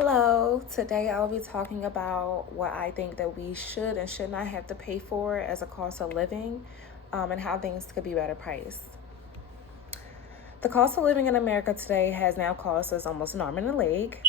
Hello, today I'll be talking about what I think that we should and should not have to pay for as a cost of living, and how things could be better priced. The cost of living in America today has now cost us almost an arm and a leg.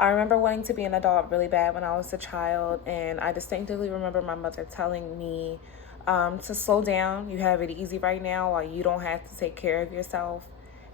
I remember wanting to be an adult really bad when I was a child, and I distinctively remember my mother telling me to slow down. You have it easy right now while you don't have to take care of yourself.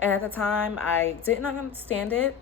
And at the time, I didn't understand it,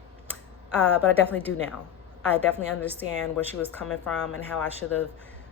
but I definitely do now. I definitely understand where she was coming from and how I should have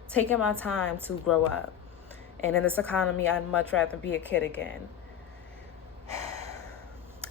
taken my time to grow up. And in this economy, I'd much rather be a kid again.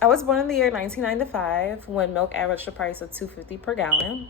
I was born in the year 1995 when milk averaged the price of $2.50 per gallon.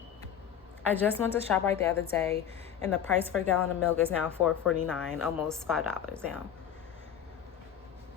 I just went to ShopRite the other day, and the price for a gallon of milk is now $4.49, almost $5 now.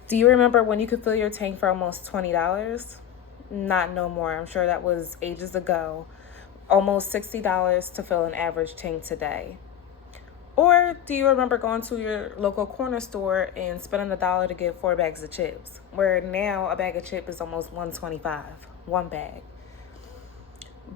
Do you remember when you could fill your tank for almost $20? Not no more. I'm sure that was ages ago. Almost $60 to fill an average tank today. Or do you remember going to your local corner store and spending $1 to get 4 bags of chips, where now a bag of chips is almost $1.25, one bag?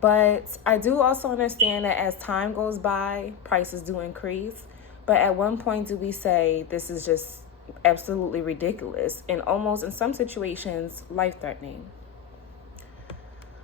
But I do also understand that as time goes by, prices do increase. But at one point, do we say this is just absolutely ridiculous and almost in some situations life-threatening?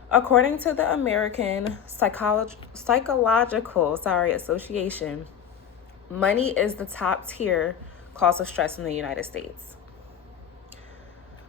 According to the American Psychological Association, money is the top tier cause of stress in the United States.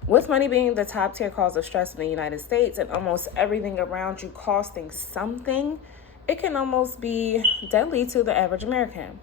With money being the top tier cause of stress in the United States and almost everything around you costing something, it can almost be deadly to the average American.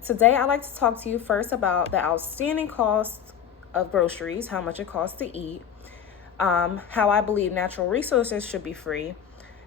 Today, I'd like to talk to you first about the outstanding cost of groceries, how much it costs to eat, how I believe natural resources should be free,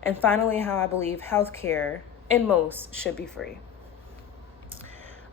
and finally, how I believe healthcare in most should be free.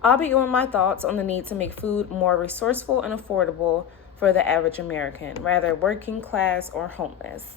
I'll be giving my thoughts on the need to make food more resourceful and affordable for the average American, rather working class or homeless.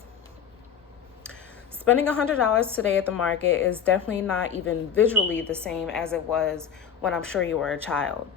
Spending $100 today at the market is definitely not even visually the same as it was when I'm sure you were a child.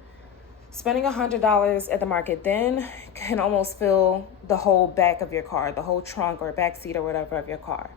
Spending $100 at the market then can almost fill the whole back of your car, the whole trunk or back seat or whatever of your car.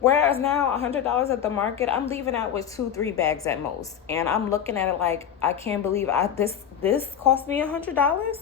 Whereas now $100 at the market, I'm leaving out with 2-3 bags at most. And I'm looking at it like, I can't believe this cost me $100.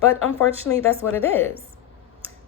But unfortunately, that's what it is.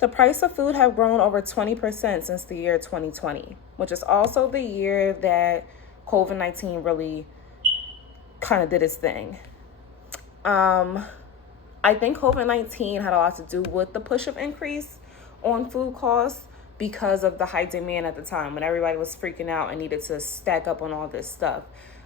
The price of food have grown over 20% since the year 2020, which is also the year that COVID-19 really kind of did its thing. I think COVID-19 had a lot to do with the push of increase on food costs because of the high demand at the time when everybody was freaking out and needed to stack up on all this stuff.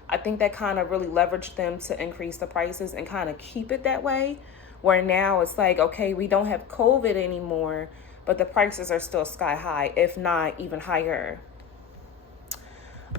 I think that kind of really leveraged them to increase the prices and kind of keep it that way, where now it's like, okay, we don't have COVID anymore, but the prices are still sky high, if not even higher.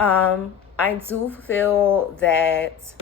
I do feel that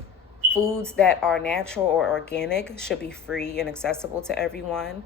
foods that are natural or organic should be free and accessible to everyone.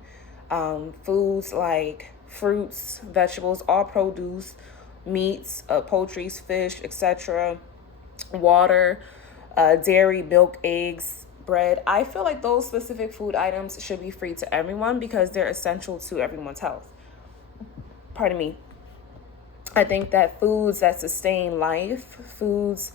Foods like fruits, vegetables, all produce, meats, poultry, fish, etc., water, dairy, milk, eggs, bread. I feel like those specific food items should be free to everyone because they're essential to everyone's health. Pardon me. I think that foods that sustain life, foods,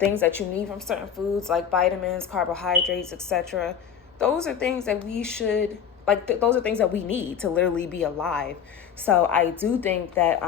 things that you need from certain foods like vitamins, carbohydrates, etc., those are things that we should, those are things that we need to literally be alive. So I do think that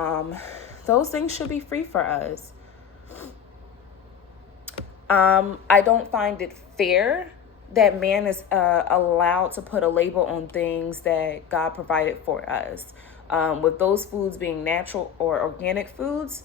those things should be free for us. I don't find it fair that man is allowed to put a label on things that God provided for us. With those foods being natural or organic foods,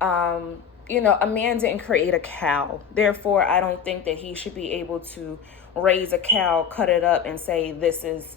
a man didn't create a cow. Therefore, I don't think that he should be able to raise a cow, cut it up, and say this is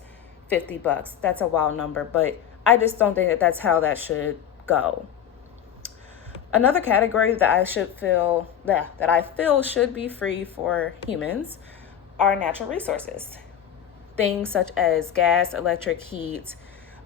$50. That's a wild number, but I just don't think that that's how that should go. Another category that I feel should be free for humans are natural resources. Things such as gas, electric, heat,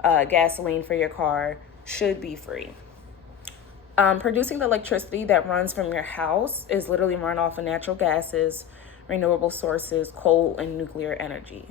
gasoline for your car should be free. Producing the electricity that runs from your house is literally run off of natural gases, renewable sources, coal, and nuclear energy.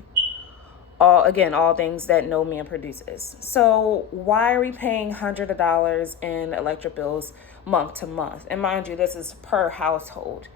all things that no man produces. So why are we paying hundreds of dollars in electric bills month to month? And mind you, this is per household.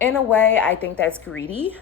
In a way, I think that's greedy.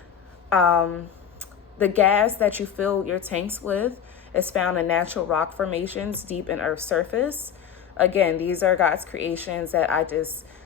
The gas that you fill your tanks with is found in natural rock formations deep in Earth's surface. Again, these are God's creations that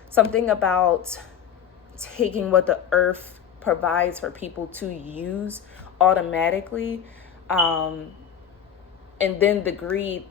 something about taking what the earth provides for people to use automatically, and then the greed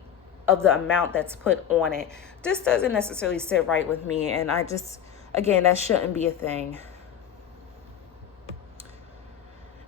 of the amount that's put on it. This doesn't necessarily sit right with me, and again, that shouldn't be a thing.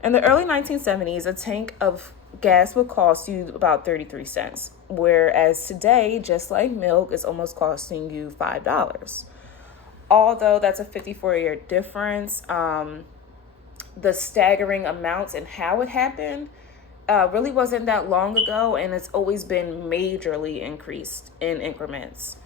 In the early 1970s, a tank of gas would cost you about 33 cents, whereas today, just like milk, is almost costing you $5. Although that's a 54-year difference, the staggering amounts and how it happened really wasn't that long ago, and it's always been majorly increased in increments.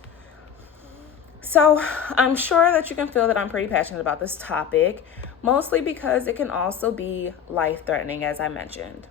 So I'm sure that you can feel that I'm pretty passionate about this topic, mostly because it can also be life-threatening, as I mentioned.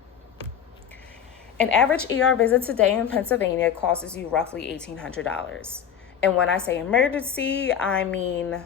An average ER visit today in Pennsylvania costs you roughly $1,800. And when I say emergency, I mean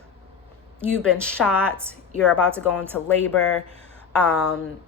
you've been shot, you're about to go into labor,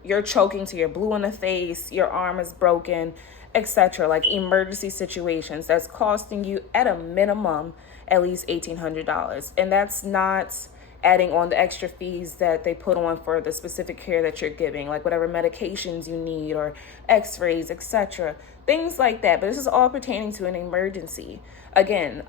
you're choking till you're blue in the face, your arm is broken, etc. Like emergency situations that's costing you at a minimum at least $1,800. And that's not adding on the extra fees that they put on for the specific care that you're giving, like whatever medications you need or x-rays, etc. Things like that. But this is all pertaining to an emergency. Again,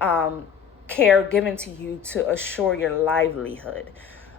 care given to you to assure your livelihood.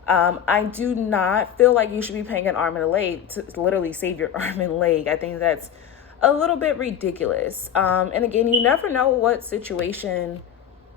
I do not feel like you should be paying an arm and a leg to literally save your arm and leg. I think that's a little bit ridiculous. And again, you never know what situation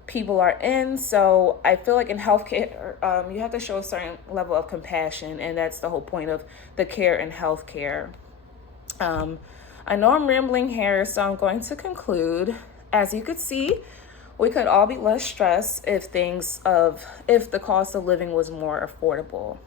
people are in. So I feel like in healthcare, you have to show a certain level of compassion, and that's the whole point of the care in healthcare. I know I'm rambling here, so I'm going to conclude. As you could see, we could all be less stressed if the cost of living was more affordable.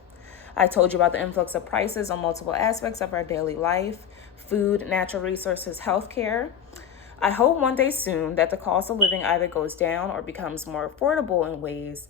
I told you about the influx of prices on multiple aspects of our daily life: food, natural resources, healthcare. I hope one day soon that the cost of living either goes down or becomes more affordable in ways,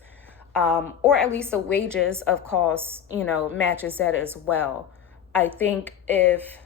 or at least the wages of costs, matches that as well. I think if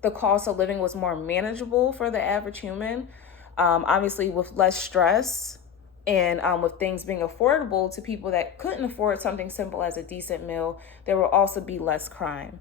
the cost of living was more manageable for the average human, obviously with less stress and with things being affordable to people that couldn't afford something simple as a decent meal, there will also be less crime.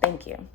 Thank you.